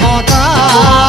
మోత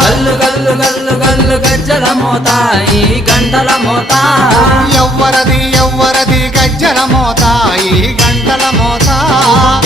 గల్లు గల్లు గల్లు గల్లు గజ్జల మోత ఈ గంటల మోత ఎవ్వరది ఎవ్వరది గజ్జల మోత ఈ గంటల మోత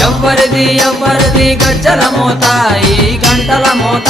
ఎవ్వరిది ఎవ్వరిది గజ్జల మోత ఈ గంటల మోత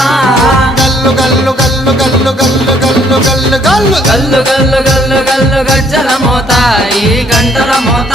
గల్లు గల్లు గల్లు గల్లు గల్లు గల్లు గల్లు గల్లు గల్లు గల్లు గల్లు గల్లు గజ్జల మోత ఈ గంటల మోత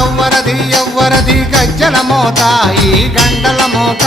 ఎవ్వరది ఎవ్వరది గజ్జల మోత ఈ గంటల మోత